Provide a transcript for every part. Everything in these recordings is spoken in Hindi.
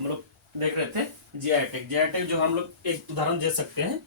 हम लोग देख रहे थे जीआई टैग। जीआई टैग जो हम लोग एक उदाहरण दे सकते हैं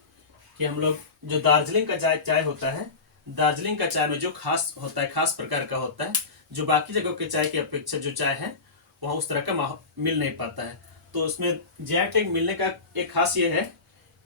कि हम लोग जो दार्जिलिंग का चाय चाय होता है, दार्जिलिंग का चाय में जो खास होता है, खास प्रकार का होता है, जो बाकी जगहों के चाय की अपेक्षा जो चाय है वहाँ उस तरह का मिल नहीं पाता है। तो उसमें जीआई टैग मिलने का एक खास ये है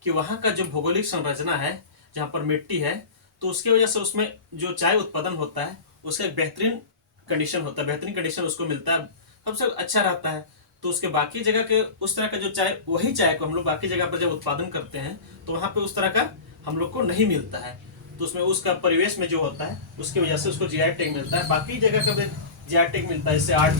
कि वहाँ का जो भौगोलिक संरचना है, जहाँ पर मिट्टी है, तो उसकी वजह से उसमें जो चाय उत्पादन होता है उसका एक बेहतरीन कंडीशन होता है, बेहतरीन कंडीशन उसको मिलता है, सबसे अच्छा रहता है। तो उसके बाकी जगह के उस तरह का जो चाय, वही चाय को हम लोग बाकी जगह पर जब उत्पादन करते हैं तो वहाँ पे उस तरह का हम लोग को नहीं मिलता है। तो उसमें उसका परिवेश में जो होता है उसकी वजह से उसको जीआई टैग मिलता है। बाकी जगह का भी जीआई टैग मिलता है, जैसे आर्ट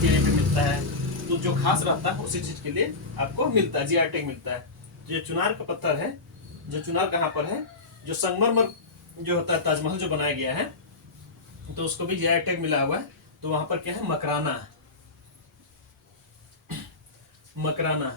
पीढ़ी पे मिलता है, तो जो खास रहता है उसी चीज के लिए आपको मिलता है, जीआई टैग मिलता है। जो चुनार का पत्थर है, जो चुनार कहाँ पर है, जो संगमरमर जो होता है, ताजमहल जो बनाया गया है, तो उसको भी जीआई टैग मिला हुआ है। तो वहां पर क्या है, मकराना, मकराना,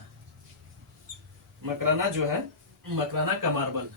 मकराना जो है, मकराना का मार्बल,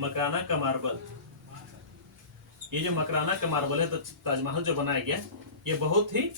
मकराना का मार्बल, ये जो मकराना का मार्बल है, तो ताजमहल जो बनाया गया ये बहुत ही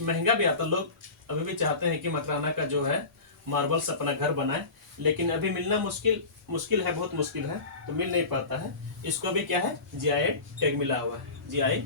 महंगा भी आता। लोग अभी भी चाहते हैं कि मकराना का जो है मार्बल से अपना घर बनाए, लेकिन अभी मिलना मुश्किल मुश्किल है, बहुत मुश्किल है, तो मिल नहीं पाता है। इसको भी क्या है, जीआई टैग मिला हुआ है, जीआई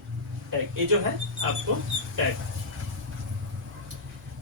टैग। ये जो है आपको टैग,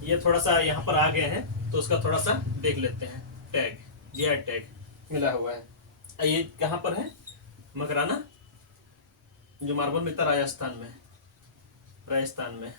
ये थोड़ा सा यहाँ पर आ गए हैं तो उसका थोड़ा सा देख लेते हैं। टैग, जीआई टैग मिला हुआ है। ये कहाँ पर है, मकराना जो मार्बल मिलता है राजस्थान में, राजस्थान में।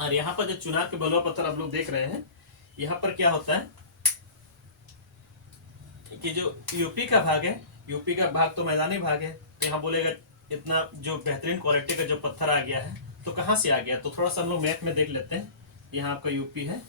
और यहाँ पर जो चुनार के बलुआ पत्थर आप लोग देख रहे हैं, यहाँ पर क्या होता है कि जो यूपी का भाग है, यूपी का भाग तो मैदानी भाग है, तो यहाँ बोलेगा इतना जो बेहतरीन क्वालिटी का जो पत्थर आ गया है, तो कहाँ से आ गया। तो थोड़ा सा हम लोग मैप में देख लेते हैं। यहाँ आपका यूपी है,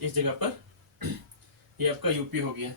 इस जगह पर ये आपका यूपी हो गया,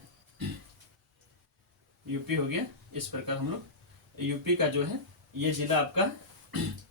यूपी हो गया। इस प्रकार हम लोग यूपी का जो है, ये जिला आपका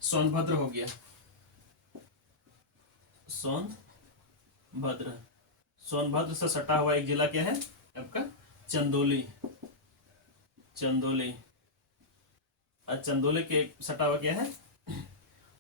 सोनभद्र हो गया, सोनभद्र। सोनभद्र से सटा हुआ एक जिला क्या है आपका, चंदौली, चंदौली। और चंदौली के सटा हुआ क्या है,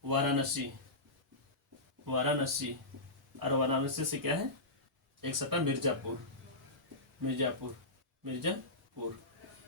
वाराणसी, वाराणसी। और वाराणसी से क्या है, एक सटा मिर्जापुर, मिर्जापुर, मिर्जापुर।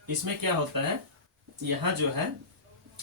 इसमें क्या होता है, यहाँ जो है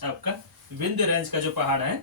आपका विंध्य रेंज का जो पहाड़ है,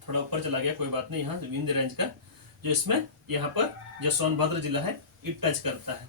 थोड़ा ऊपर चला गया कोई बात नहीं, यहाँ विंध्य रेंज का जो इसमें यहाँ पर जो सोनभद्र जिला है ये टच करता है।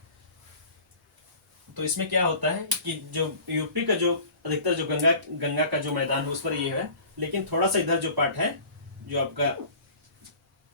तो इसमें क्या होता है कि जो यूपी का जो अधिकतर जो गंगा गंगा का जो मैदान है उस पर ये है, लेकिन थोड़ा सा इधर जो पार्ट है जो आपका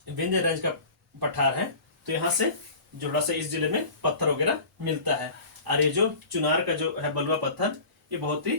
विंध्य रेंज का पठार है, तो यहाँ से थोड़ा सा इस जिले में पत्थर वगैरह मिलता है। और ये जो चुनार का जो है बलुआ पत्थर, ये बहुत ही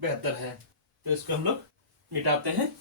बेहतर है। तो इसको हम लोग मिटाते हैं।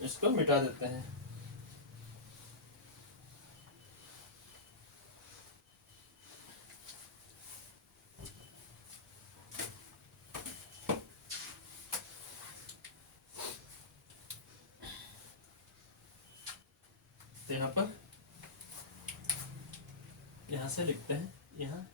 इसको मिटा देते हैं। तो यहाँ पर यहाँ से लिखते हैं, यहाँ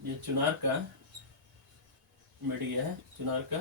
ये चुनार का मिट गया है, चुनार का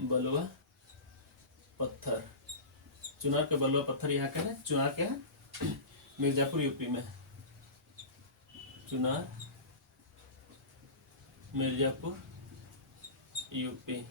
बलुआ पत्थर, चुनार का बलुआ पत्थर यहाँ का है। चुनार क्या है, मिर्जापुर यूपी में, चुनार मिर्जापुर यूपी,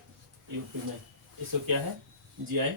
यूपी में। इसको क्या है, जीआई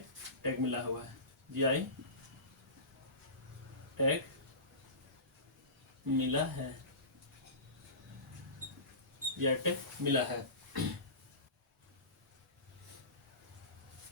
टैग मिला हुआ है, जीआई टैग मिला है, जीआई टैग मिला है,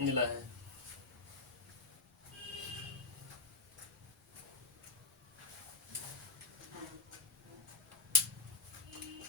मिला है।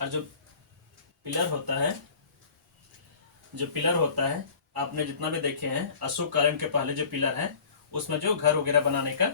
और जो पिलर होता है, जो पिलर होता है, आपने जितना भी देखे हैं अशोक कालीन के पहले जो पिलर है उसमें जो घर वगैरह बनाने का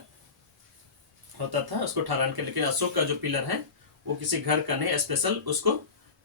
होता था उसको ठहराने के, लेकिन अशोक का जो पिलर है वो किसी घर का नहीं, स्पेशल उसको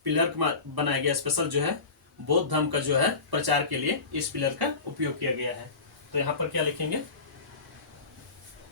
पिलर बनाया गया, स्पेशल जो है बौद्ध धर्म का जो है प्रचार के लिए इस पिलर का उपयोग किया गया है। तो यहाँ पर क्या लिखेंगे,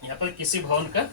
यहाँ पर किसी भवन का,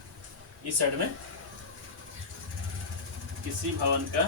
इस साइड में किसी भवन का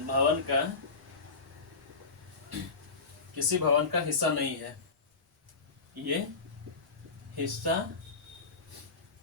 भवन का किसी भवन का हिस्सा नहीं है, ये हिस्सा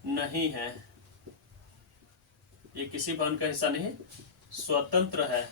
नहीं है, ये किसी भवन का हिस्सा नहीं, स्वतंत्र है,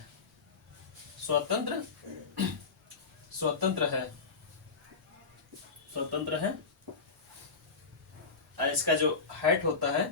स्वतंत्र स्वतंत्र है, स्वतंत्र है। और इसका जो हाइट होता है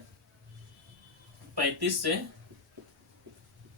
35 से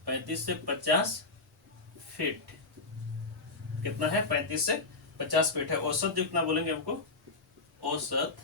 50 फीट। कितना है? 35 से 50 फीट है। औसत जितना बोलेंगे हमको, औसत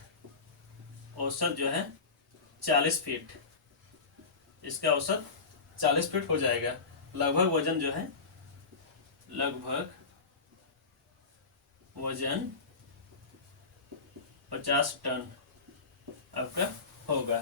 जो है 40 फीट, इसका औसत 40 फीट हो जाएगा। लगभग वजन जो है, लगभग वजन 50 टन आपका होगा।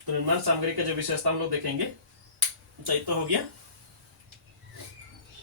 तो निर्माण सामग्री का जो विशेषता हम लोग देखेंगे, तो ये तो हो गया।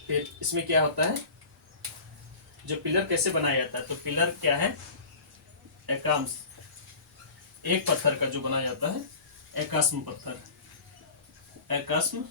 फिर इसमें क्या होता है, जो पिलर कैसे बनाया जाता है, तो पिलर क्या है, एकाम्स, एक पत्थर का जो बनाया जाता है, एकास्म पत्थर। एकास्म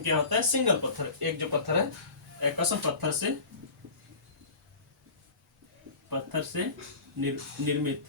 क्या होता है, सिंगल पत्थर, एक जो पत्थर है, एकास्म पत्थर से निर्मित।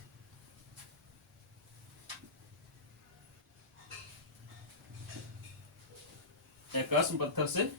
एकास्म पत्थर से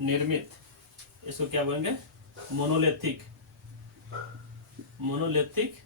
निर्मित, इसको क्या बोलेंगे, मोनोलिथिक। मोनोलिथिक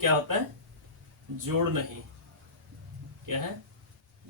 क्या होता है, जोड़ नहीं, क्या है,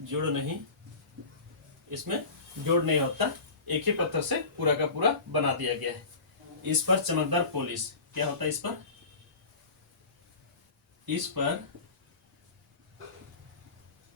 जोड़ नहीं, इसमें जोड़ नहीं होता, एक ही पत्थर से पूरा का पूरा बना दिया गया है। इस पर चमकदार पॉलिश, क्या होता है, इस पर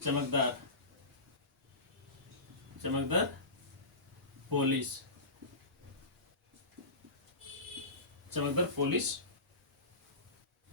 चमकदार पॉलिश, चमकदार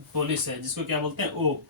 पॉलिश है, जिसको क्या बोलते हैं, ओप।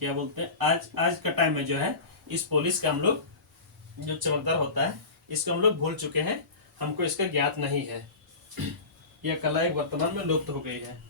क्या बोलते हैं, आज का टाइम में जो है, इस पॉलिश का हम लोग, जो चमकदार होता है, इसको हम लोग भूल चुके हैं, हमको इसका ज्ञात नहीं है। यह कला एक वर्तमान में लुप्त हो गई है।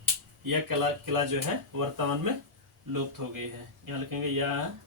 यह कला जो है वर्तमान में लुप्त हो गई है। यहाँ लिखेंगे, यह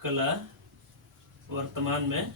कला वर्तमान में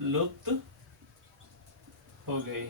लुप्त हो गई।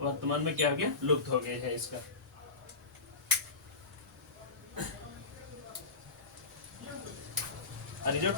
वर्तमान में क्या हो गया, लुप्त हो गई है इसका। और ये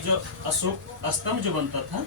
जो अशोक स्तंभ जो बनता था,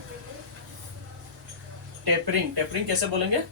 टेपरिंग कैसे बोलेंगे,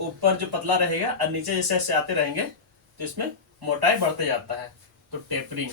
ऊपर जो पतला रहेगा और नीचे जैसे ऐसे आते रहेंगे, तो इसमें मोटाई बढ़ते जाता है, तो टेपरिंग,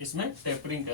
इसमें टेपरिंग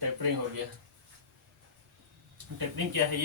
टेपरिंग हो गया। टेपरिंग क्या है,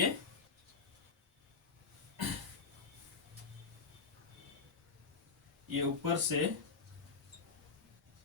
ये ऊपर से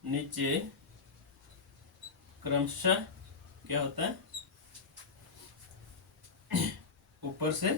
नीचे क्रमशः क्या होता है, ऊपर से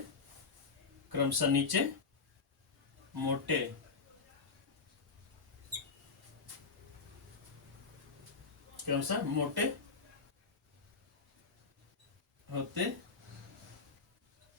क्रमशः नीचे मोटे, क्रमशः मोटे होते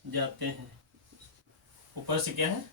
जाते हैं। ऊपर से क्या है,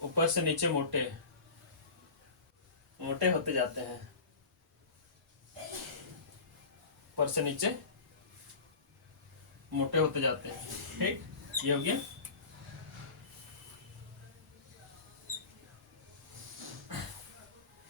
ऊपर से नीचे मोटे होते जाते हैं, ऊपर से नीचे मोटे होते जाते हैं। ठीक, ये हो गया।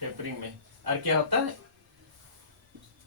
टेपरिंग में और क्या होता है,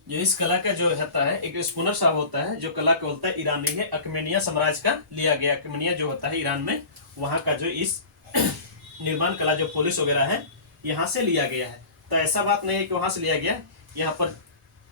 जो इस कला का जो होता है, एक स्पूनर साहब होता है, जो कला का होता है, ईरानी है, अकमेनिया साम्राज्य का लिया गया। अकमेनिया जो होता है ईरान में, वहाँ का जो इस निर्माण कला जो पॉलिश वगैरह है, यहाँ से लिया गया है। तो ऐसा बात नहीं है कि वहाँ से लिया गया, यहाँ पर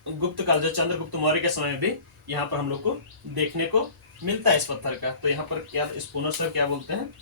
गुप्त काल जो चंद्रगुप्त मौर्य के समय में भी यहाँ पर हम लोग को देखने को मिलता है इस पत्थर का। तो यहाँ पर क्या स्पूनर सर क्या बोलते हैं,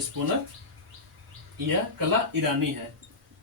स्पूनर, यह कला ईरानी है।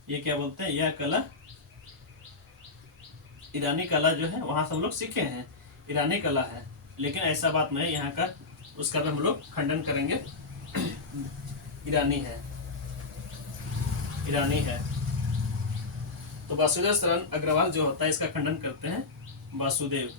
ये क्या बोलते हैं, यह कला ईरानी कला जो है वहाँ से हम लोग सीखे हैं, ईरानी कला है, लेकिन ऐसा बात नहीं यहाँ का, उसका भी हम लोग खंडन करेंगे। ईरानी है, ईरानी है। तो वासुदेव शरण अग्रवाल जो होता है इसका खंडन करते हैं वासुदेव,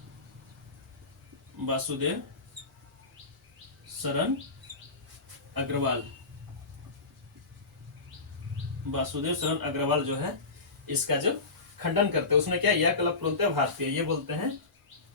वासुदेव शरण अग्रवाल, वासुदेव शरण अग्रवाल जो है इसका जो खंडन करते हैं, उसमें क्या यह कला पूर्णतः भारतीय ये बोलते हैं।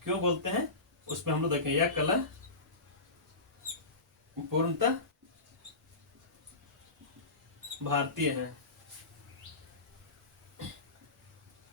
क्यों बोलते हैं उसमें हम लोग देखें, यह कला पूर्णतः भारतीय है,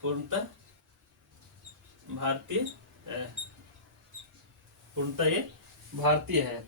पूर्णतः भारतीय है, पूर्णतः ये भारतीय है।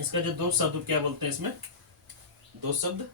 इसका जो दो शब्द क्या बोलते हैं, इसमें दो शब्द,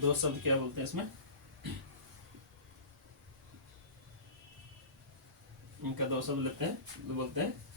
दो शब्द क्या बोलते हैं इसमें, इनका दो शब्द लेते हैं, तो बोलते हैं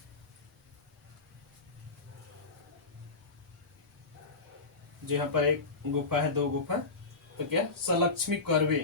जो यहाँ पर एक गुफा है, दो गुफा, तो क्या सलक्ष्मी करवे,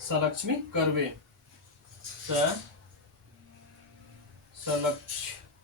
सलक्ष्मी करवे,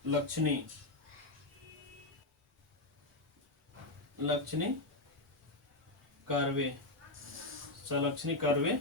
लक्ष्मी, लक्ष्मी करवे, सलक्ष्मी करवे,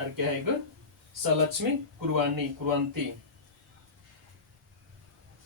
और क्या है एक सलक्ष्मी कुरवानी, कुरवंती,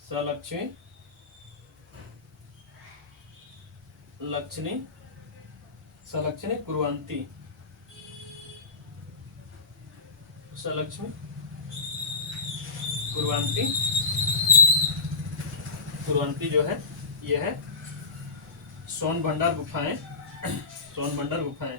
सलक्ष्मी, लक्ष्मी, सलक्ष्मी कुरवंती, सलक्ष्मी कुरवंती, कुरवंती जो है ये है सोन भंडार गुफाएं, सोन भंडार गुफाएं,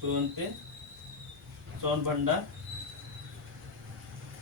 कुरवंती सोन भंडार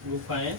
गुफाएं,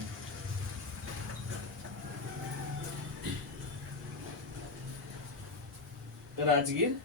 राजगीर,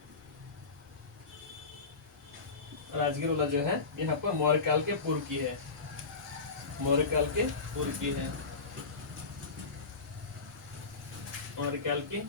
राजगीर वाला जो है यहाँ पर मौर्य काल के पूर्व की है, मौर्य काल के पूर्व की है, मौर्य काल की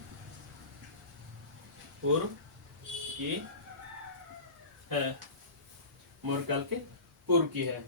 पूर्व की है, मौर्य काल के पूर्व की है।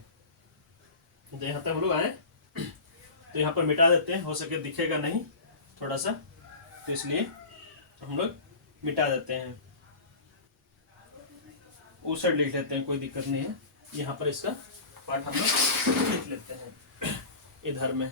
तो यहाँ तक हम लोग आए, तो यहाँ पर मिटा देते हैं, हो सके दिखेगा नहीं थोड़ा सा, तो इसलिए हम लोग मिटा देते हैं, उस साइड लिख लेते हैं, कोई दिक्कत नहीं है। यहाँ पर इसका पार्ट हम लोग लिख लेते हैं इधर में।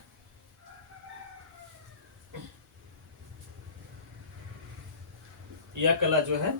यह कला जो है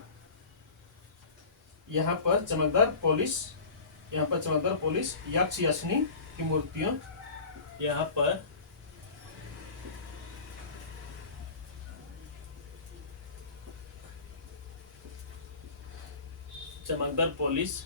यहाँ पर चमकदार पॉलिश, यहाँ पर चमकदार पॉलिश, यक्ष यक्षिणी की मूर्तियों, यहाँ पर चमकदार पॉलिश,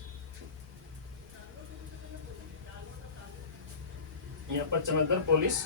यहाँ पर चमकदार पॉलिश,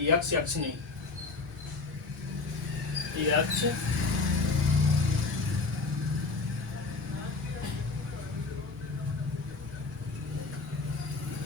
यक्ष यक्षिणी, यक्ष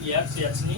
यक्ष यक्षिणी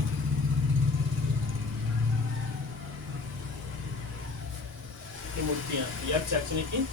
की मूर्तियां, यक्ष यक्षिणी की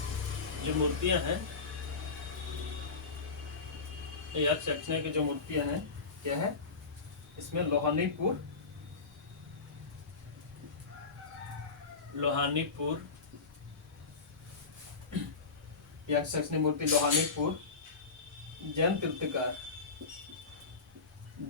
जो मूर्तियां हैं, यक्ष यक्षिणी की जो मूर्तियां हैं क्या है, इसमें लोहानीपुर, लोहानीपुर यक्ष यक्षिणी मूर्ति लोहानीपुर, जैन तीर्थकार,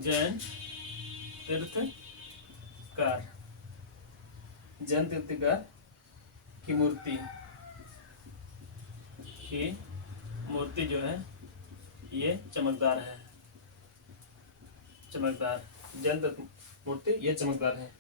जैन तीर्थकार, जैन तीर्थकार की मूर्ति, की मूर्ति जो है ये चमकदार है, चमकदार, जैन मूर्ति ये चमकदार है।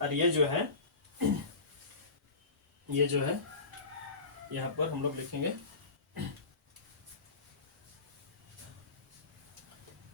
और ये जो है ये जो है यहाँ पर हम लोग लिखेंगे,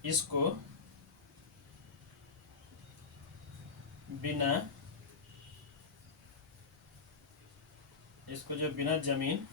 इसको बिना, इसको जो बिना जमीन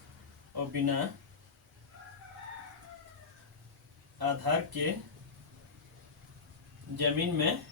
और बिना आधार के जमीन में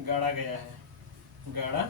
गाड़ा गया है, गाड़ा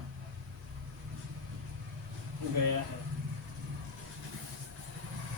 गया है।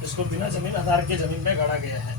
इसको बिना जमीन आधार के जमीन पे गाड़ा गया है।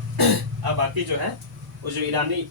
अब बाकी जो है वो जो ईरानी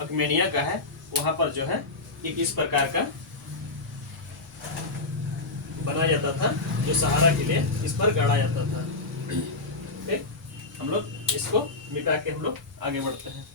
अर्मेनिया का है, वहां पर जो है एक इस प्रकार का बनाया जाता था, जो सहारा के लिए इस पर गाड़ा जाता था। ठीक, हम लोग इसको मिटा के हम लोग आगे बढ़ते हैं।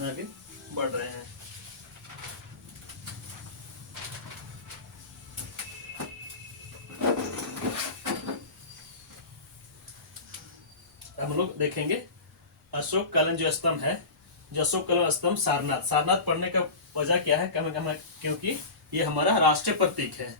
आगे बढ़ रहे हैं। हम लोग देखेंगे अशोक कालीन जो स्तंभ है, जो अशोक कालीन स्तंभ सारनाथ, सारनाथ पढ़ने का वजह क्या है, क्योंकि ये हमारा राष्ट्रीय प्रतीक है।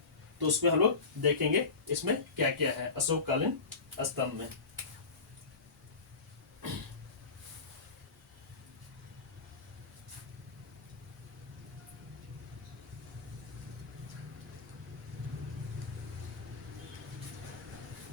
तो उसमें हम लोग देखेंगे इसमें क्या क्या है अशोक कालीन स्तंभ में।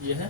ये है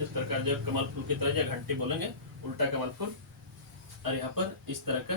इस प्रकार, जब कमल फूल की तरह या घंटी बोलेंगे उल्टा कमल फूल, और यहाँ पर इस तरह का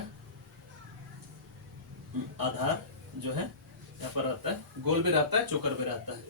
आधार जो है यहाँ पर रहता है, गोल भी रहता है, चौकर भी रहता है।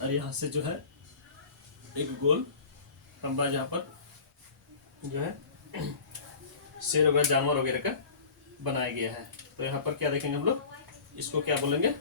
और यहाँ से जो है एक गोल खंबा, जहाँ पर जो है शेर वगैरह जानवर वगैरह का बनाया गया है। तो यहाँ पर क्या देखेंगे हम लोग, इसको क्या बोलेंगे,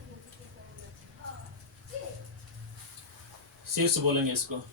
शीर्ष बोलेंगे इसको।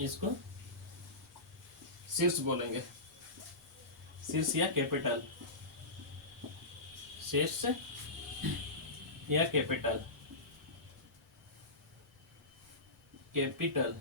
इसको शीर्ष बोलेंगे, शीर्ष या कैपिटल, शीर्ष या कैपिटल, कैपिटल,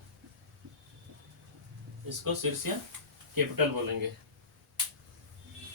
इसको शीर्ष या कैपिटल बोलेंगे।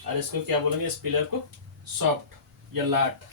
और इसको क्या बोलेंगे, इस पिलर को सॉफ्ट या लाट,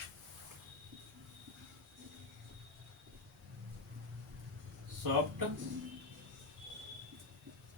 सॉफ्ट,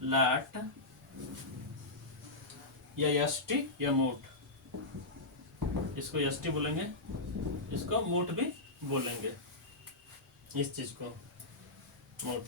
लाट या यष्टि या मूठ, इसको यष्टि बोलेंगे, इसको मूठ भी बोलेंगे, इस चीज को मूठ।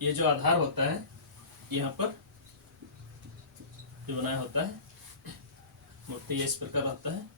ये जो आधार होता है यहाँ पर जो बनाया होता है मूर्ति, ये इस प्रकार होता है,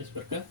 इस प्रकार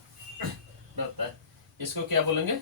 रहता है। इसको क्या बोलेंगे,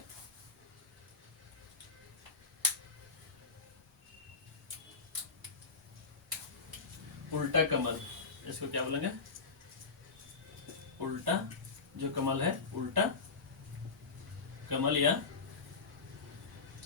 उल्टा कमल, इसको क्या बोलेंगे, उल्टा जो कमल है, उल्टा कमल या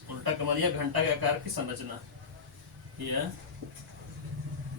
उल्टा कमल या घंटा के आकार की संरचना, यह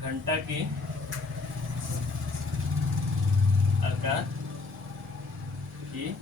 घंटा की आकार की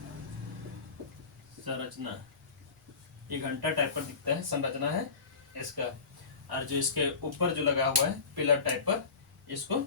संरचना, ये घंटा टाइप पर दिखता है, संरचना है इसका। और जो इसके ऊपर जो लगा हुआ है पिलर टाइप पर, इसको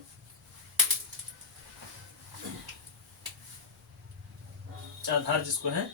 आधार जिसको है,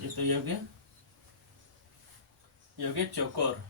ये तो ये हो गया, ये हो गया चौकोर,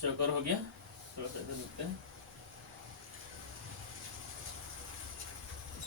चौकोर हो गया। थोड़ा सा इधर देखते हैं,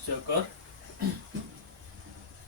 चौकोर,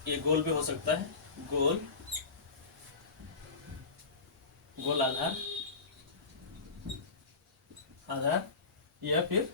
ये गोल भी हो सकता है, गोल, गोल आधार, आधार, या फिर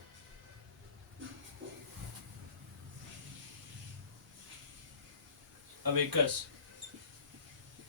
अवेकस,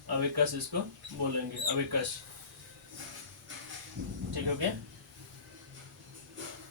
अवेकस इसको बोलेंगे, अवेकस। ठीक हो गया।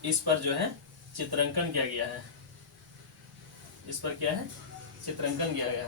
इस पर जो है चित्रांकन किया गया है, इस पर क्या है, चित्रांकन किया गया,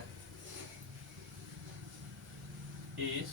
इस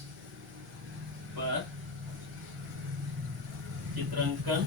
पर चित्रांकन,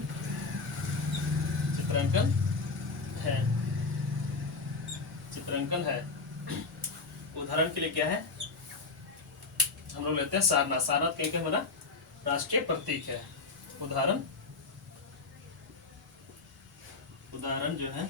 चित्रांकन है, चित्रांकन है। उदाहरण के लिए क्या है, हम लोग लेते हैं सारनाथ। सारनाथ क्या हमारा राष्ट्रीय प्रतीक है। उदाहरण उदाहरण जो है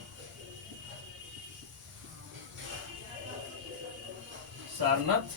सारनाथ।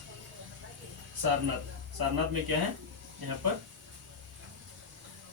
सारनाथ सारनाथ में क्या है, यहाँ पर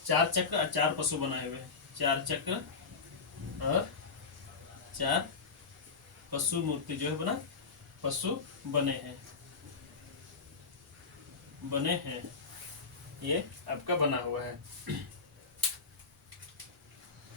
4 चक्र और 4 पशु बनाए हुए हैं। 4 चक्र और 4 पशु मूर्ति जो है बना, पशु बने हैं। ये आपका बना हुआ है।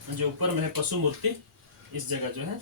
जो ऊपर में है पशु मूर्ति, इस जगह जो है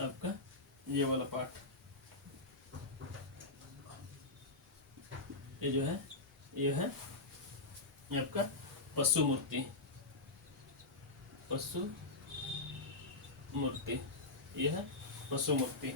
आपका ये वाला पार्ट, ये जो है ये है ये आपका पशु मूर्ति। पशु मूर्ति ये है पशु मूर्ति।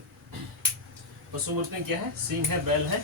पशु मूर्ति क्या है, सिंह है, बैल है,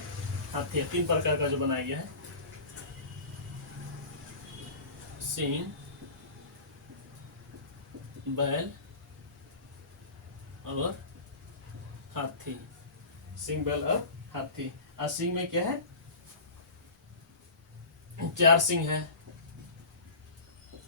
हाथी है। 3 प्रकार का जो बनाया गया है, सिंह, बैल और हाथी। सिंह, बैल और हाथी। और सिंह में क्या है, 4 सिंह है।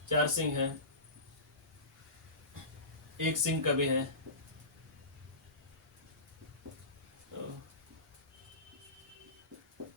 4 सिंह है। 1 सिंह का भी है। तो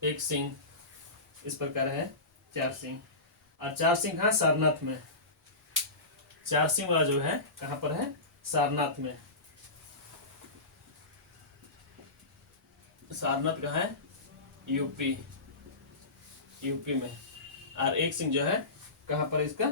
1 सिंह इस प्रकार है, 4 सिंह। और 4 सिंह है सारनाथ में। 4 सिंह वाला जो है कहाँ पर है, सारनाथ में। सारनाथ कहाँ है, यूपी में। और 1 सिंह जो है कहाँ पर, इसका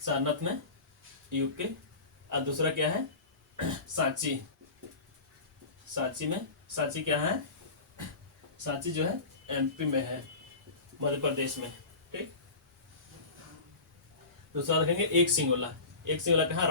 सारनाथ में, यूपी। और दूसरा क्या है, सांची। सांची में, सांची क्या है, सांची जो है एमपी में है, मध्य प्रदेश में। ठीक। दूसरा रखेंगे 1 सिंह वाला। 1 सिंह वाला कहाँ,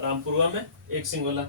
रामपुरवा में 1 सिंह वाला।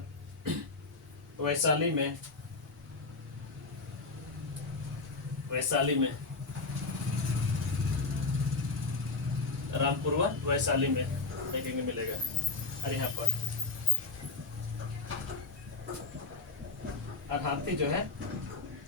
वैशाली में रामपुरवा, वैशाली में देखेंगे मिलेगा। और यहाँ पर और हाथी जो है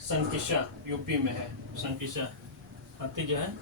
संकिसा, यूपी में है। संकिसा हाथी जो है,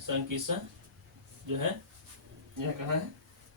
संकिसा जो है यह कहाँ है,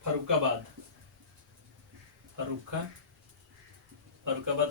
फर्रुखाबाद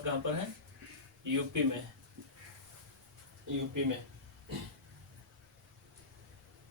कहाँ पर है, यूपी में।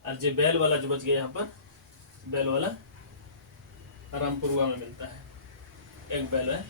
और जो बैल वाला जो बच गया यहाँ पर, बैल वाला रामपुरवा में मिलता है। एक बैल है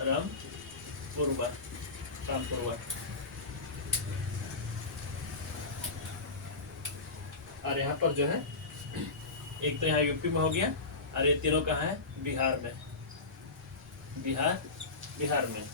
रामपुरवा। और यहाँ पर जो है एक तो यहाँ यूपी में हो गया, और ये तीनों कहाँ है, बिहार में। बिहार में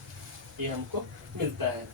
ये हमको मिलता है।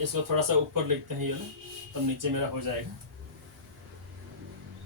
इसको थोड़ा सा ऊपर लिखते हैं, ये वाला तो नीचे मेरा हो जाएगा।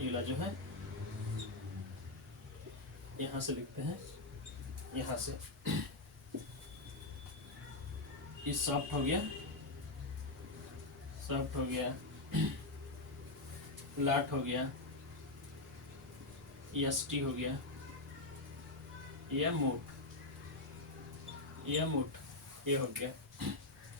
ये वाला जो है यहाँ से लिखते हैं, यहाँ से। ये सॉफ्ट हो गया, लाट हो गया, एसटी हो गया, मूठ, ये हो गया।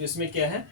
इसमें क्या है,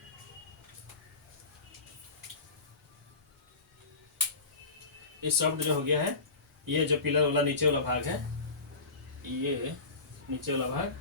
ये सॉफ्ट जो हो गया है, ये जो पिलर वाला नीचे वाला भाग है, ये नीचे वाला भाग,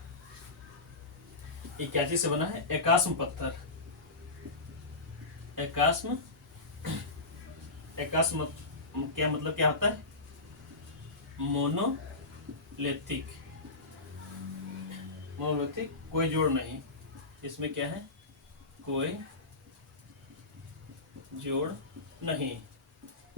ये क्या चीज से बना है, एकास्म पत्थर। एकास्म क्या मतलब, क्या होता है, मोनोलिथिक, कोई जोड़ नहीं। इसमें क्या है, कोई जोड़ नहीं,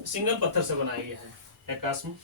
सिंगल पत्थर से बनाया गया है। एकास्म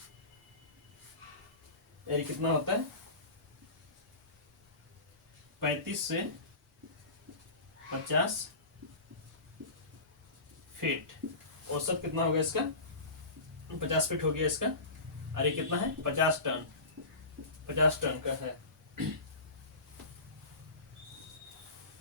यानी कितना होता है, 35 से 50 फीट। औसत कितना होगा इसका, 50 फीट हो गया इसका। और ये कितना है, 50 टन का है।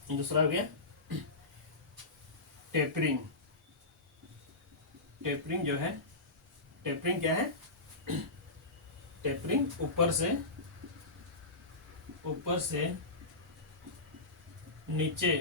दूसरा हो गया टेपरिंग। टेपरिंग जो है, टेपरिंग क्या है? टेपरिंग ऊपर से नीचे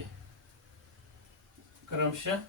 क्रमशः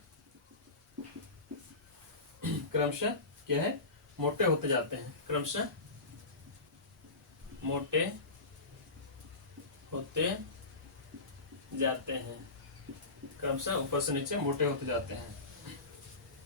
क्या है, मोटे होते जाते हैं। क्रमशः मोटे होते जाते हैं। क्रमशः ऊपर से नीचे मोटे होते जाते हैं।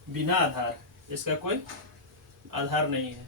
बिना आधार, इसका कोई आधार नहीं है।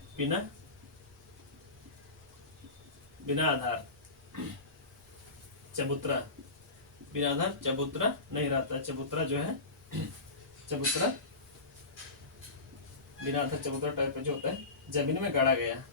बिना आधार चबूतरा, बिना आधार चबूतरा नहीं रहता। चबूतरा जो है, चबूतरा बिना आधार चबूतरा टाइप का जो होता है, जमीन में गाड़ा गया,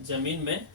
जमीन में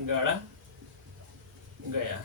गाड़ा गया।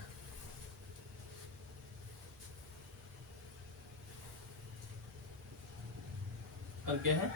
और क्या है?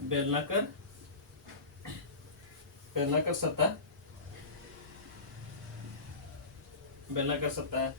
बेलनाकर सतह, बेलनाकर सतह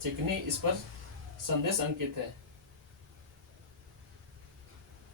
चिकनी, इस पर संदेश अंकित है।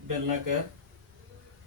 बेलनाकर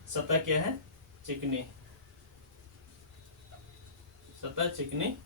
सतह क्या है? चिकनी, सतह चिकनी,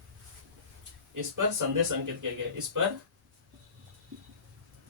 इस पर संदेश अंकित किया गया। इस पर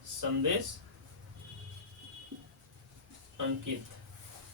संदेश अंकित,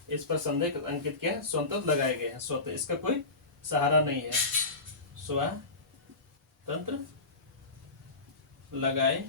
इस पर संदेश अंकित क्या है? स्वतंत्र लगाए गए हैं। स्वतः, इसका कोई सहारा नहीं है। स्वतंत्र लगाए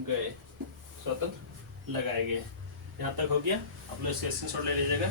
गए, स्वतंत्र लगाए गए। यहाँ तक हो गया। आप लोग इसका स्क्रीनशॉट ले लीजिएगा।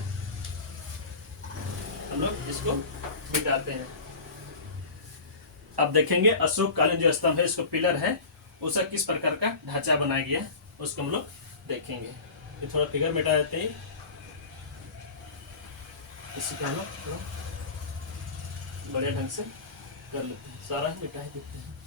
हम लोग इसको मिटाते हैं। अब देखेंगे अशोक कालीन जो स्तंभ है, इसको पिलर है, उसका किस प्रकार का ढांचा बनाया गया, उसको हम लोग देखेंगे। ये थोड़ा फिगर मिटा देते हैं, इसी का हम लोग थोड़ा बढ़िया ढंग से कर लेते हैं। सारा ही मिटा ही देते हैं।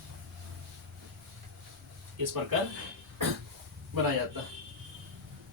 किस प्रकार बनाया जाता है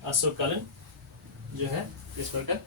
अशोक कालीन जो है, किस प्रकार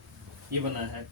ये बना है।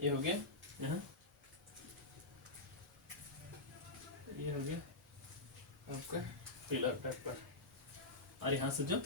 ये हो गया यहाँ, ये हो गया आपका पिलर टाइप पर। और यहाँ से जो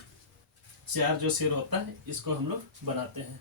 चार जो सिर होता है, इसको हम लोग बनाते हैं।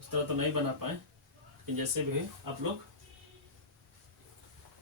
उस तरह तो नहीं बना पाए, लेकिन जैसे भी आप लोग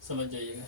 समझ जाइएगा।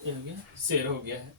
ये हो गया, शेर हो गया है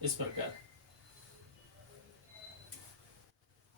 इस प्रकार।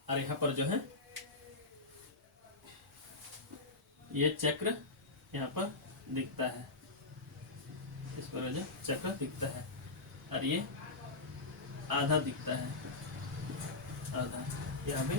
और यहाँ पर जो है ये चक्र यहाँ पर दिखता है, इस पर जो चक्र दिखता है। और ये आधा दिखता है, आधा यहाँ भी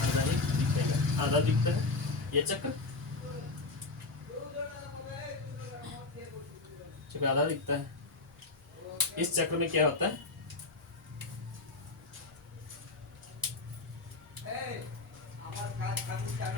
आधा ही दिखेगा, आधा दिखता है ये चक्र आधा दिखता है। इस चक्र में क्या होता है?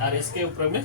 और इसके ऊपर में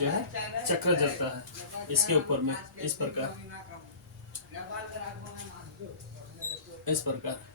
जो है चक्र जलता है, इसके ऊपर में इस प्रकार, इस प्रकार।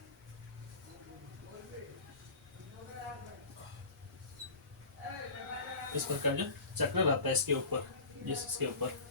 इस प्रकार जो चक्र रहता है इसके ऊपर, इसके ऊपर।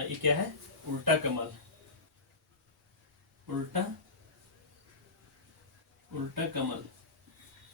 ये क्या है? उल्टा कमल, उल्टा कमल।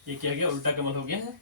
ये क्या गया? उल्टा कमल हो गया है।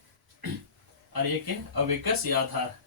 और ये क्या? अविकस या आधार।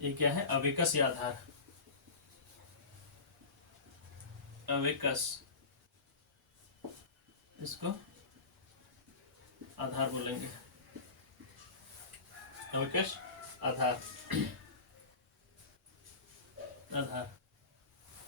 ये क्या है? अविकस या आधार। अवेकस, इसको आधार बोलेंगे। अवेकस आधार, आधार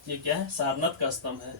ये क्या है? सारनाथ का स्तंभ है,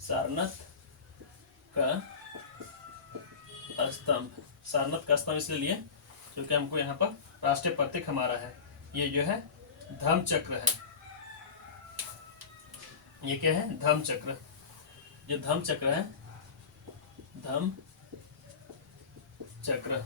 सारनाथ का स्तंभ। सारनाथ का स्तंभ इसलिए लिए क्योंकि हमको यहाँ पर राष्ट्रीय प्रतीक हमारा है, ये जो है धम्म चक्र है। ये क्या है? धम्म चक्र। जो धम्म चक्र है, धम्म चक्र,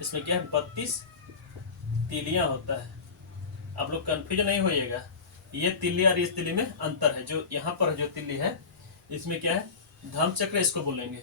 इसमें क्या है? 32 तीलियां होता है। आप लोग कंफ्यूज नहीं होइएगा, ये तिल्ली और इस तिल्ली में अंतर है। जो यहाँ पर जो तिल्ली है इसमें क्या है? धम्म चक्र इसको बोलेंगे,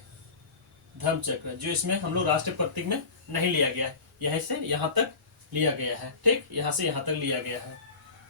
धम्म चक्र। जो इसमें हम लोग राष्ट्रीय प्रतीक में नहीं लिया गया है, यहीं से यहाँ तक लिया गया है, ठीक, यहाँ से यहाँ तक लिया गया है।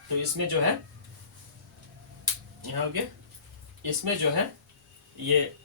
तो इसमें जो है, यहाँ हो गया, इसमें जो है ये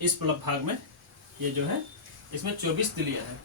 इस भाग में ये जो है इसमें 24 तिलियां हैं।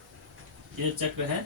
ये चक्र है,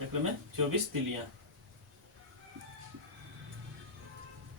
चक्र में 24 तिलियां,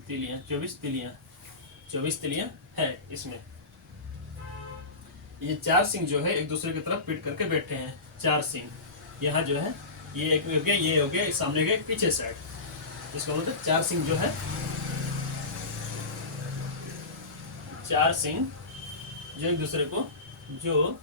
24 तिलियां है इसमें। ये 4 सिंह जो है एक दूसरे की तरफ पीट करके बैठे हैं, 4 सिंह। यहाँ जो है ये एक हो गया, ये हो गया, सामने गए पीछे साइड, इसका मतलब 4 सिंह जो है, 4 सिंह जो एक दूसरे को, जो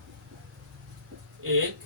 एक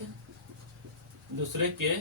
दूसरे के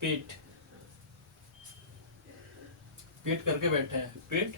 पीठ करके बैठे हैं, पीठ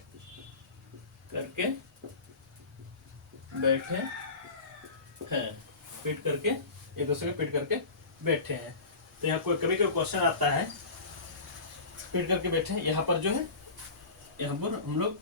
करके बैठे हैं, पीठ करके एक दूसरे के पीठ करके बैठे हैं। तो यहाँ कोई कभी कोई क्वेश्चन आता है, पीठ करके बैठे हैं, यहाँ पर जो है, यहाँ पर हम लोग,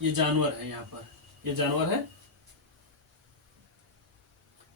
ये जानवर है, यहाँ पर ये जानवर है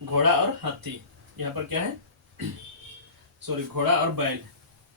घोड़ा और हाथी। यहाँ पर क्या है? सॉरी, घोड़ा और बैल।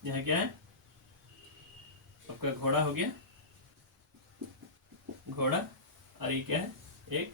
यहाँ क्या है? आपका घोड़ा हो गया, घोड़ा, और ये क्या है? एक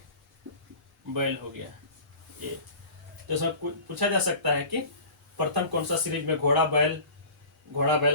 बैल हो गया। ये तो सब पूछा जा सकता है कि प्रथम कौन सा सीरीज में घोड़ा बैल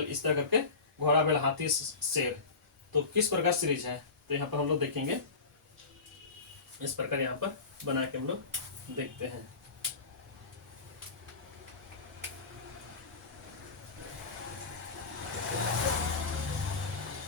इस तरह करके, घोड़ा बैल हाथी शेर, तो किस प्रकार सीरीज है? तो यहाँ पर हम लोग देखेंगे, इस प्रकार यहाँ पर बना के हम लोग देखते हैं।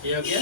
ये हो गया,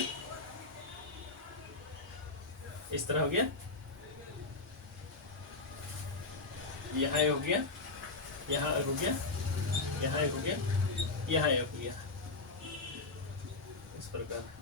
इस तरह हो गया, यहाँ एक हो गया, यहाँ एक हो गया, यहाँ एक हो गया, यहाँ एक हो गया, इस प्रकार।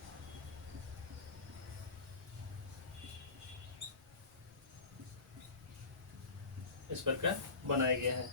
इस प्रकार बनाया गया है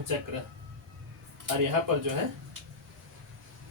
चक्र। और यहाँ पर जो है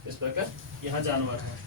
इस प्रकार, यहाँ जानवर है,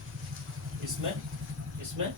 इसमें इसमें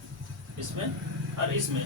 इसमें और इसमें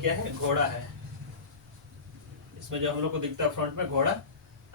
क्या है? घोड़ा है। इसमें जो हम लोग को दिखता है फ्रंट में घोड़ा,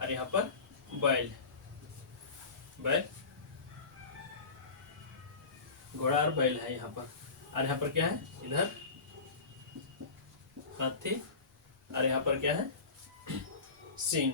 और यहाँ पर बैल, घोड़ा और बैल है यहाँ पर। और यहाँ पर क्या है? इधर हाथी, और यहाँ पर क्या है? सिंह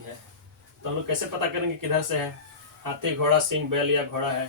है। तो हम लोग कैसे पता करेंगे किधर से है? हाथी घोड़ा सिंह बैल, या घोड़ा है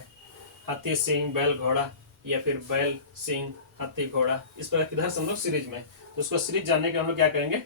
हाथी सिंह बैल घोड़ा, या फिर बैल सिंह हाथी घोड़ा, इस प्रकार किधर से हम लोग सीरीज में। तो उसको सीरीज जानने के हम लोग क्या करेंगे?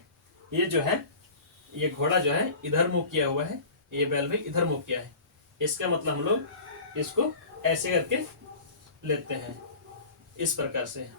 ये जो है, ये घोड़ा जो है इधर मुंह किया हुआ है, ये बैल भी इधर मुंह किया है, इसका मतलब हम लोग इसको ऐसे करके लेते हैं, इस प्रकार से,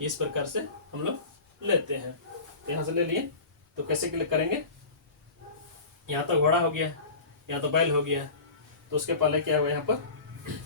इस प्रकार से हम लोग लेते हैं। तो यहाँ से ले लिए, तो कैसे क्लिक करेंगे? यहाँ तो घोड़ा हो गया, यहाँ तो बैल हो गया, तो उसके पहले क्या हुआ? यहाँ पर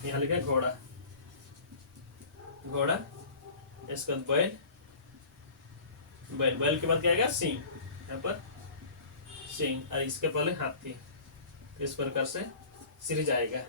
यहाँ लिखा है घोड़ा, इसके बाद बैल के बाद क्या आएगा? सिंह, यहाँ पर सिंह, और इसके पहले हाथी। इस प्रकार से सीरीज आएगा,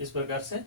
इस प्रकार से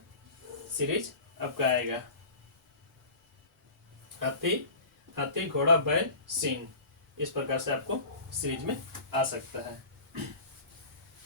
सीरीज आपका आएगा। हाथी घोड़ा बैल सिंह, इस प्रकार से आपको सीरीज में आ सकता है।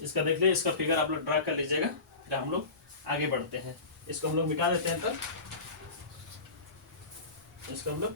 इसका देख लीजिए, इसका फिगर आप लोग ड्रा कर लीजिएगा, फिर हम लोग आगे बढ़ते हैं। इसको हम लोग मिटा देते हैं, तब इसको हम लोग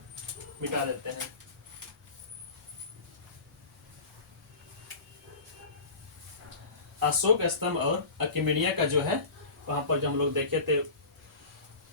मिटा देते हैं। अशोक स्तंभ और अकेमेनिया का जो है वहां पर जो हम लोग देखे थे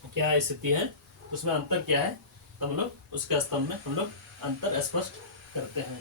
क्या स्थिति है, उसमें अंतर क्या है, तो हम लोग उसके स्तंभ में हम लोग अंतर स्पष्ट करते हैं।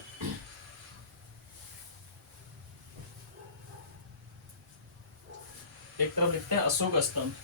एक तरफ लिखते हैं अशोक स्तंभ,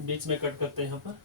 बीच में कट करते हैं यहाँ पर,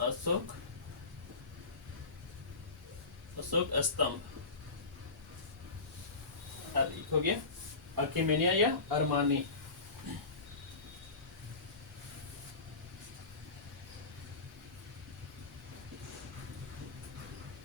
अशोक स्तंभ, हो गया अकेमेनिया या अरमानी।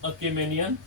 अकेमेनियन,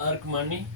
अर्कमानी,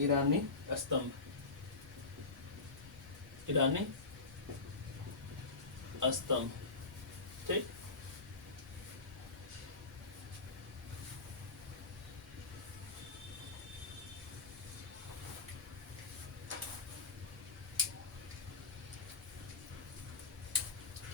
ईरानी स्तंभ, ईरानी स्तंभ। ठीक,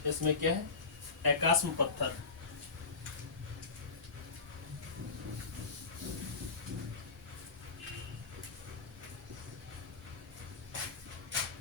इसमें क्या है, एकास्म पत्थर,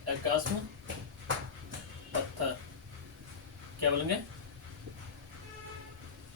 एकास्म पत्थर क्या बोलेंगे,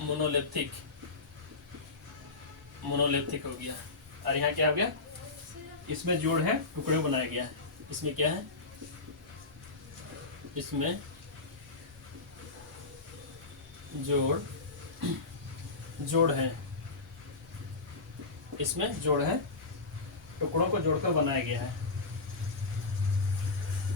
मोनोलिथिक, मोनोलिथिक हो गया। और यहाँ क्या हो गया, इसमें जोड़ है, टुकड़े बनाया गया है। इसमें क्या है, इसमें जोड़ है, इसमें जोड़ है, टुकड़ों को जोड़कर बनाया गया है,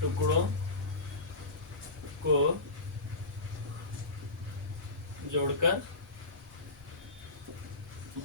टुकड़ों को जोड़कर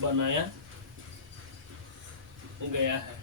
बनाया गया है।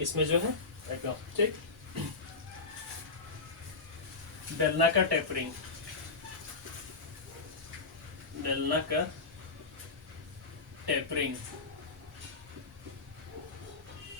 इसमें जो है एकदम ठीक। बेलनाकार टेपरिंग, बेलनाकार टेपरिंग,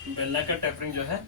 बेलनाकार टेपरिंग जो है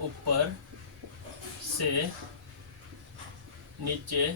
ऊपर से नीचे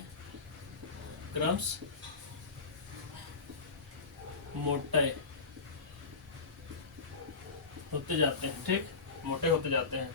क्रम्स मोटे होते जाते हैं। ठीक, मोटे होते जाते हैं।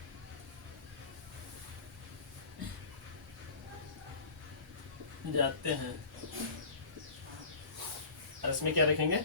और इसमें क्या लिखेंगे,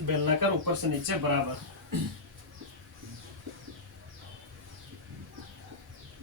बेलनाकार ऊपर से नीचे बराबर,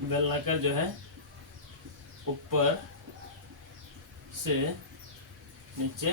बेलनाकार जो है ऊपर से नीचे,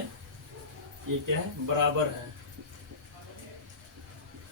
ये क्या है, बराबर है,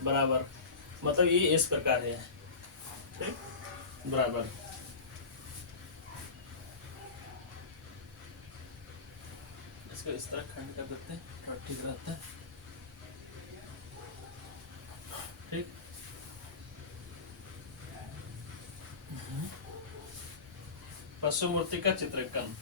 बराबर मतलब ये इस प्रकार है। ठीक, बराबर। इसको इस तरह खंड कर देते हैं, थोड़ा ठीक रहता है। ठीक, पशु मूर्ति का चित्रकन,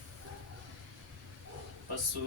पशु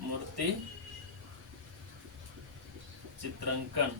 मूर्ति चित्रांकन,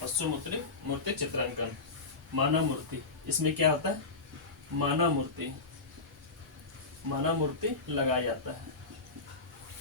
पशु मूर्ति चित्रांकन। मानव मूर्ति, इसमें क्या होता है, मानव मूर्ति, मानव मूर्ति लगाया जाता है,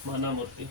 मानव मूर्ति।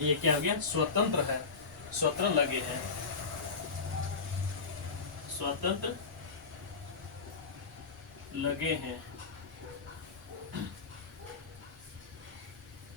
ये क्या हो गया, स्वतंत्र है, स्वतंत्र लगे हैं, स्वतंत्र लगे हैं,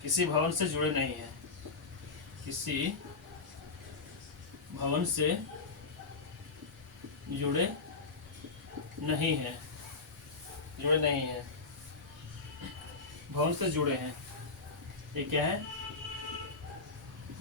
किसी भवन से जुड़े नहीं हैं, किसी भवन से जुड़े नहीं हैं, जुड़े नहीं हैं, भवन से जुड़े हैं। ये क्या है,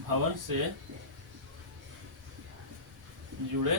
भवन से जुड़े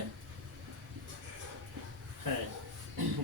हैं,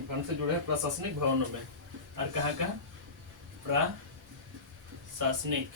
भवन से जुड़े हैं प्रशासनिक भवनों में। और कहाँ कहाँ, प्रशासनिक,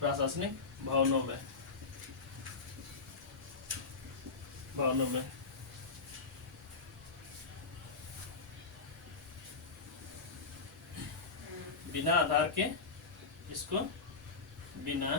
प्रशासनिक भवनों में, भवनों में। बिना आधार के इसको बिना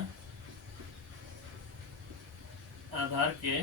आधार के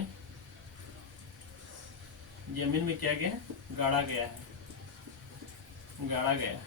जमीन में क्या गया है, गाड़ा गया है, गाड़ा गया है।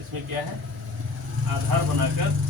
इसमें क्या है, आधार बनाकर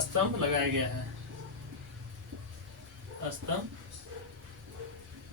स्तंभ लगाया गया है, स्तंभ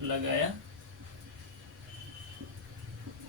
लगाया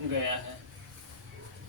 गया है।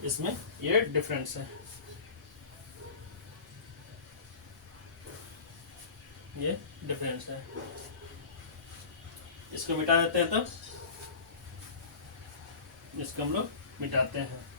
इसमें ये डिफरेंस है, ये डिफरेंस है। इसको मिटा देते हैं, तब इसको हम लोग मिटाते हैं।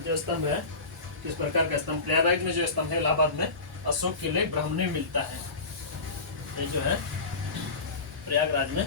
जो स्तंभ है, किस प्रकार का स्तंभ, प्रयागराज में जो स्तंभ है, इलाहाबाद में अशोक के लिए ब्राह्मणी मिलता है। ये जो है प्रयागराज में,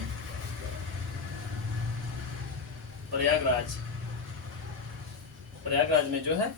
प्रयागराज में जो है,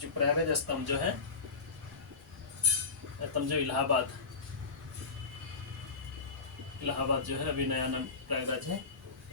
जो प्रयागराज स्तंभ जो है, स्तंभ जो इलाहाबाद जो है, अभी नया नाम प्रयागराज है,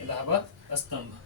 इलाहाबाद स्तंभ।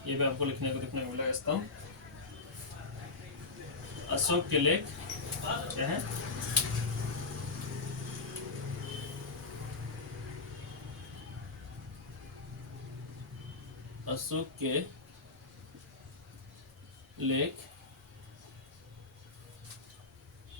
ये भी आपको देखने को मिलेगा। स्तंभ अशोक के लेख क्या है, अशोक के लेख,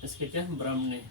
इसके क्या, ब्राह्मणी,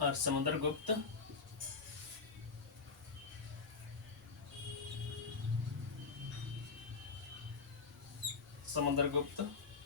और समुद्रगुप्त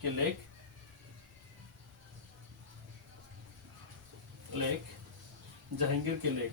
के लेख जहांगीर के लेख,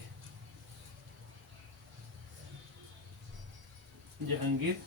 जहांगीर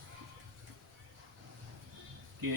के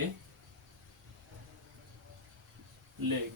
लेख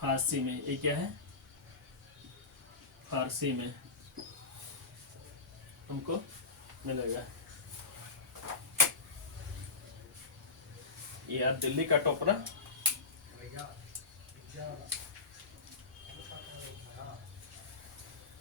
फारसी में, ये क्या है, फारसी में हमको मिलेगा। ये यार दिल्ली का टोपरा,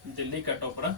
दिल्ली का टोपरा,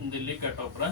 दिल्ली का टोपरा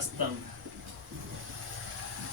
स्तंभ,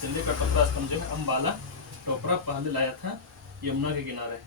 दिल्ली का टोपरा स्तंभ जो है, अम्बाला टोपरा पहले लाया था यमुना के किनारे।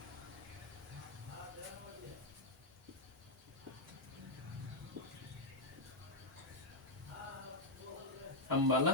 अम्बाला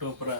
टोपरा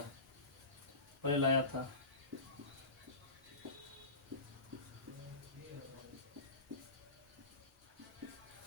पहले लाया था,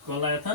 कौन लाया था,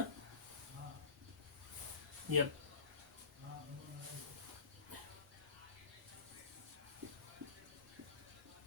यप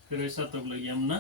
फिर ऐसा तो यमुना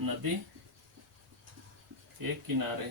नदी के किनारे,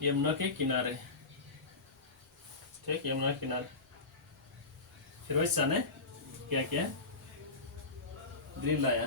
यमुना के किनारे, ठीक, यमुना के किनारे। फिरोज शाह ने क्या किया, दिल्ली लाया,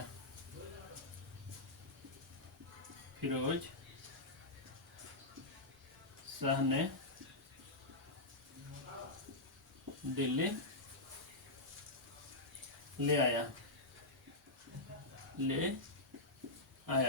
फिरोज शाह ने दिल्ली ले आया,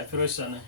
फिरोज शाह ने।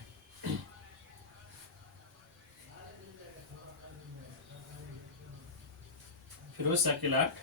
फिरोज शाह की लाट,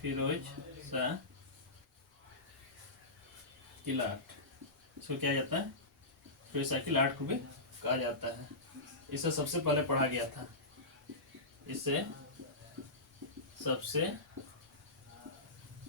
फिरोज शाह की लाट, इसको क्या जाता है, फिरोज शाह की लाट को भी कहा जाता है। इसे सबसे पहले पढ़ा गया था, इसे सबसे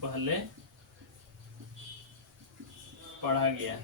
पहले पढ़ा गया।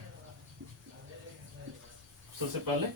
सबसे पहले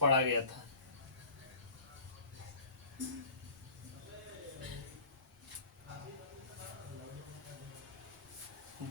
पढ़ा गया था।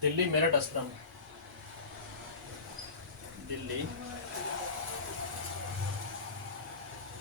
दिल्ली मेरठ स्तंभ, दिल्ली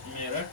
मेरठ,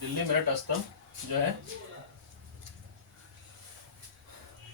दिल्ली मेरठ स्तंभ जो है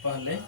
पहले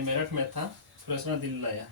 मेरठ में था, फिर उसने दिल्ली लाया।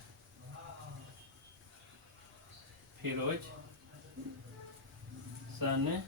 फिरोज शाह ने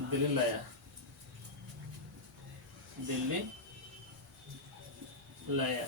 दिल्ली लाया, दिल्ली लाया।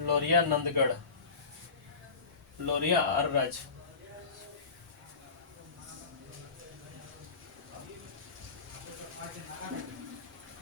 लोरिया नंदगढ़, लोरिया अररज,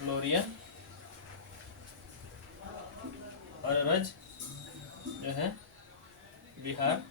लोरिया अररज जो है बिहार।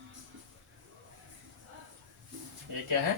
ये क्या है?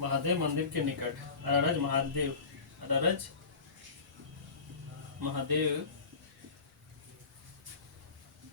महादेव मंदिर के निकट, अररज महादेव, अररज महादेव,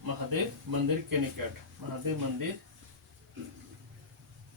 महादेव मंदिर के निकट, महादेव मंदिर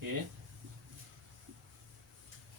के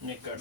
निकट।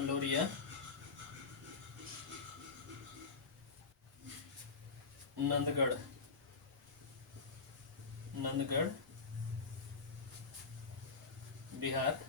लोरिया नंदगढ़, नंदगढ़ बिहार।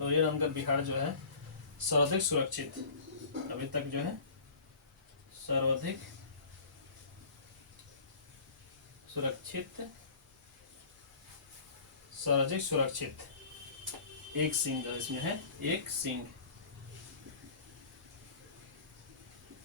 लोरिया नंदगढ़ बिहार जो है सर्वाधिक सुरक्षित, अभी तक जो है सर्वाधिक सुरक्षित, सर्वाधिक सुरक्षित। एक सिंह जो इसमें है, एक सिंह,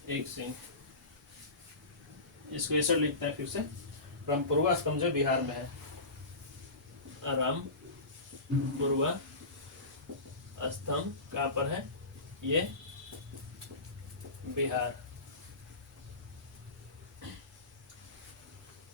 एक सिंह। इसको ऐसा लिखते हैं फिर से, रामपुरवा स्तंभ जो बिहार में है, रामपुरवा स्तंभ कहाँ पर है? ये बिहार।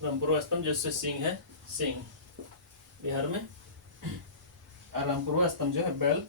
रामपुरवा स्तंभ जैसे सिंह है, सिंह बिहार में। रामपुरवा स्तंभ जो है बैल,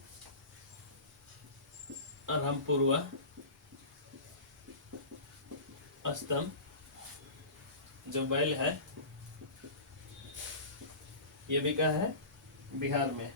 रामपुरवा स्तंभ जो बैल है ये भी कहाँ है? बिहार में,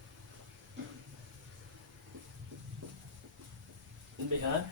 बिहार।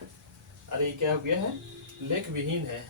अरे क्या हो गया है? लेख विहीन है,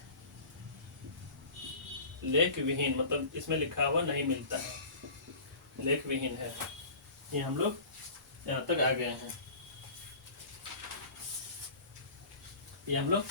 लेख विहीन मतलब इसमें लिखा हुआ नहीं मिलता है, लेख विहीन है। ये हम लोग यहाँ तक आ गए हैं। ये हम लोग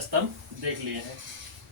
स्तंभ देख लिए हैं।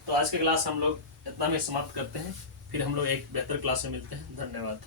तो आज के क्लास हम लोग इतना में समाप्त करते हैं, फिर हम लोग एक बेहतर क्लास में मिलते हैं। धन्यवाद।